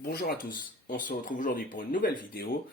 Bonjour à tous, on se retrouve aujourd'hui pour une nouvelle vidéo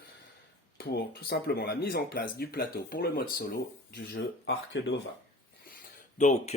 pour tout simplement la mise en place du plateau pour le mode solo du jeu Ark Nova. Donc,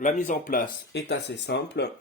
la mise en place est assez simple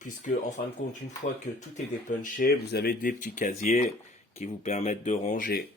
puisque en fin de compte, une fois que tout est dépunché, vous avez des petits casiers qui vous permettent de ranger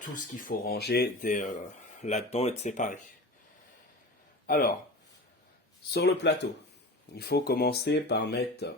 tout ce qu'il faut ranger là-dedans et de séparer. Alors, sur le plateau, il faut commencer par mettre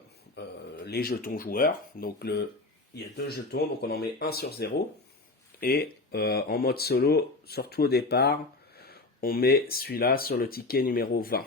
les jetons joueurs. Donc il y a deux jetons, donc on en met un sur 0. Et en mode solo, surtout au départ, on met celui-là sur le ticket numéro 20.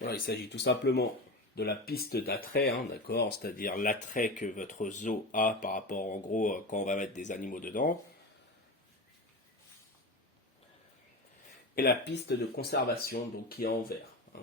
Voilà, il s'agit tout simplement de la piste d'attrait, hein, d'accord, c'est-à-dire l'attrait que votre zoo a par rapport, en gros, quand on va mettre des animaux dedans. Et la piste de conservation, donc qui est en vert, hein,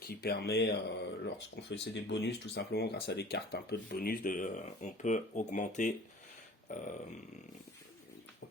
qui permet, lorsqu'on fait des bonus, tout simplement grâce à des cartes un peu de bonus, on peut augmenter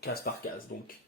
case par case. Donc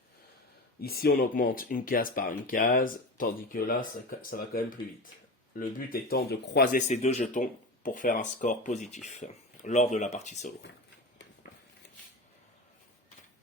ici on augmente une case par une case, tandis que là ça va quand même plus vite. Le but étant de croiser ces deux jetons pour faire un score positif lors de la partie solo.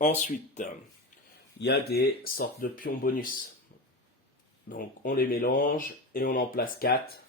Ensuite, il y a des sortes de pions bonus. Donc on les mélange et on en place 4.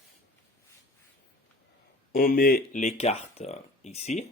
On met les cartes ici.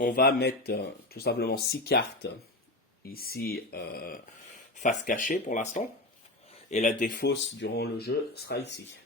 On va mettre tout simplement 6 cartes ici face cachée pour l'instant. Et la défausse durant le jeu sera ici.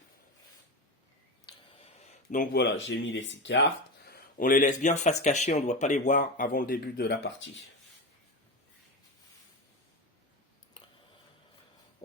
Donc voilà, j'ai mis les 6 cartes. On les laisse bien face cachée, on ne doit pas les voir avant le début de la partie.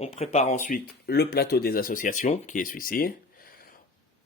On prépare ensuite le plateau des associations, qui est celui-ci.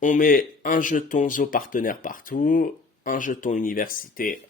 On met un jeton zoo partenaire partout, un jeton université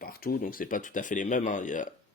partout, donc c'est pas tout à fait les mêmes, hein.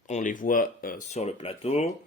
On les voit sur le plateau.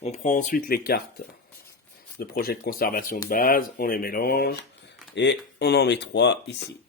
On prend ensuite les cartes de projet de conservation de base, on les mélange et on en met 3 ici.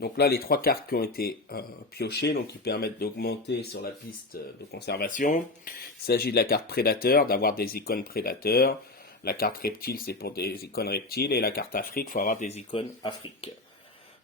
Donc là, les 3 cartes qui ont été piochées, donc qui permettent d'augmenter sur la piste de conservation. Il s'agit de la carte prédateur, d'avoir des icônes prédateurs. La carte reptile, c'est pour des icônes reptiles. Et la carte Afrique, il faut avoir des icônes Afrique.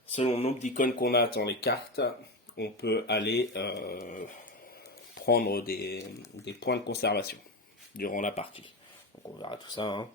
Selon le nombre d'icônes qu'on a dans les cartes, on peut aller prendre des points de conservation durant la partie. Donc on verra tout ça, hein.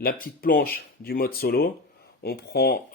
La petite planche du mode solo, on prend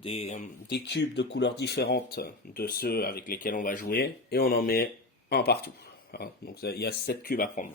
des cubes de couleurs différentes de ceux avec lesquels on va jouer et on en met un partout, hein. Donc il y a 7 cubes à prendre.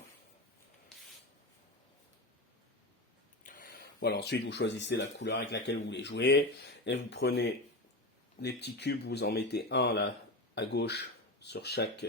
Voilà, ensuite vous choisissez la couleur avec laquelle vous voulez jouer et vous prenez les petits cubes, vous en mettez un là à gauche sur chaque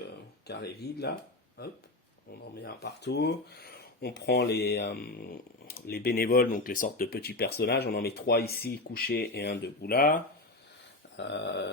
carré vide là. Hop, on en met un partout. On prend les bénévoles, donc les sortes de petits personnages. On en met 3 ici couchés et un debout là.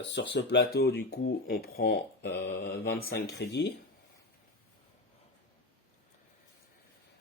Sur ce plateau, du coup, on prend 25 crédits.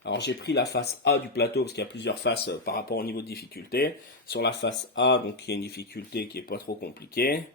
Alors j'ai pris la face A du plateau parce qu'il y a plusieurs faces par rapport au niveau de difficulté. Sur la face A, donc il y a une difficulté qui n'est pas trop compliquée.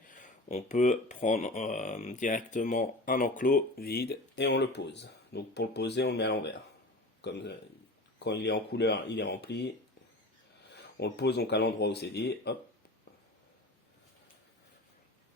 On peut prendre directement un enclos vide et on le pose. Donc pour le poser, on le met à l'envers. Comme quand il est en couleur, il est rempli. On le pose donc à l'endroit où c'est dit. Hop.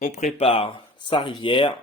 On prépare sa rivière.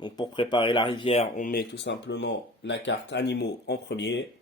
Donc pour préparer la rivière, on met tout simplement la carte animaux en premier.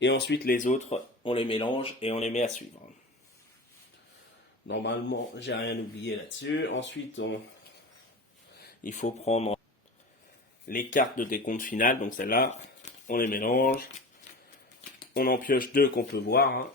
Et ensuite les autres, on les mélange et on les met à suivre. Normalement, j'ai rien oublié là-dessus. Ensuite, il faut prendre les cartes de décompte final. Donc celles-là, on les mélange. On en pioche 2 qu'on peut voir, hein.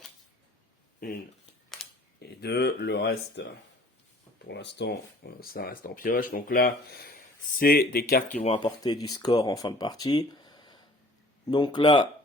1 et 2. Le reste, pour l'instant, ça reste en pioche. Donc là, c'est des cartes qui vont apporter du score en fin de partie. Donc là,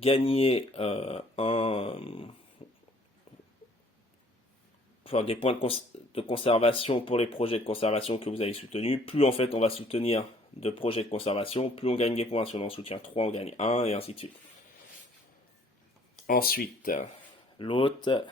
gagner des points de conservation pour les projets de conservation que vous avez soutenus. Plus en fait on va soutenir de projet de conservation. Plus on gagne des points, si on en soutient 3, on gagne 1, et ainsi de suite. Ensuite, l'autre,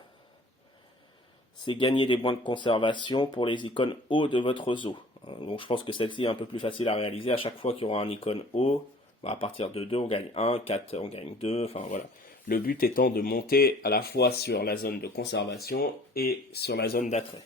c'est gagner des points de conservation pour les icônes haut de votre zoo. Donc je pense que celle-ci est un peu plus facile à réaliser. À chaque fois qu'il y aura un icône haut, à partir de 2, on gagne 1, 4, on gagne 2, enfin voilà. Le but étant de monter à la fois sur la zone de conservation et sur la zone d'attrait.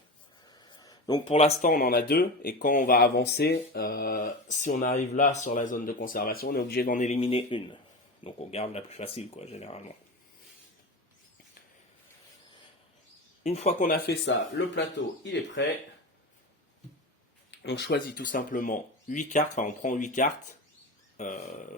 Donc pour l'instant, on en a 2, et quand on va avancer, si on arrive là sur la zone de conservation, on est obligé d'en éliminer une. Donc on garde la plus facile, quoi, généralement. Une fois qu'on a fait ça, le plateau, il est prêt. On choisit tout simplement 8 cartes, enfin on prend 8 cartes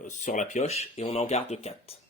sur la pioche et on en garde 4.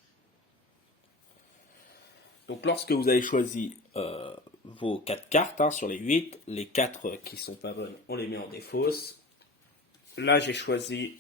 Donc lorsque vous avez choisi vos 4 cartes sur les 8, les 4 qui sont pas bonnes, on les met en défausse. Là j'ai choisi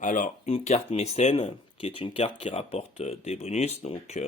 alors une carte mécène, qui est une carte qui rapporte des bonus. Donc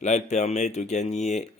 là elle permet de gagner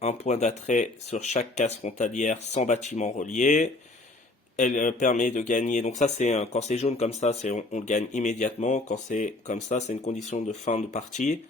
un point d'attrait sur chaque case frontalière sans bâtiment relié. Elle permet de gagner, donc ça c'est quand c'est jaune comme ça, on le gagne immédiatement. Quand c'est comme ça, c'est une condition de fin de partie.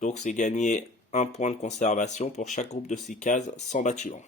Donc c'est gagner un point de conservation pour chaque groupe de 6 cases sans bâtiment.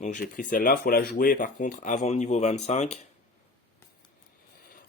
Donc j'ai pris celle-là, il faut la jouer par contre avant le niveau 25.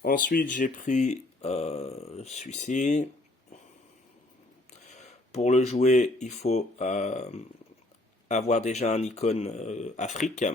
Ensuite j'ai pris celui-ci. Pour le jouer, il faut avoir déjà un icône Afrique.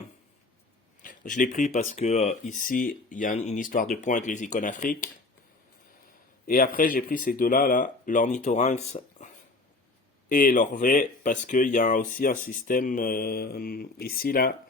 Je l'ai pris parce que ici, il y a une histoire de points avec les icônes Afrique. Et après, j'ai pris ces deux-là, l'ornithorynx et l'orvet, parce qu'il y a aussi un système ici, là,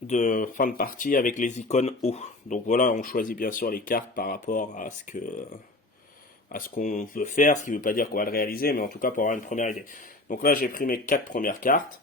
de fin de partie avec les icônes haut. Donc voilà, on choisit bien sûr les cartes par rapport à ce qu'on veut faire, ce qui ne veut pas dire qu'on va le réaliser, mais en tout cas pour avoir une première idée. Donc là, j'ai pris mes 4 premières cartes.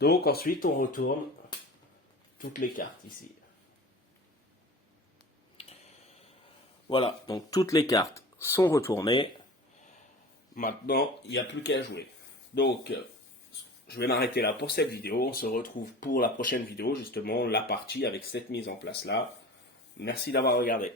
Donc ensuite, on retourne toutes les cartes ici. Voilà, donc toutes les cartes sont retournées. Maintenant, il n'y a plus qu'à jouer. Donc, je vais m'arrêter là pour cette vidéo. On se retrouve pour la prochaine vidéo, justement, la partie avec cette mise en place là. Merci d'avoir regardé.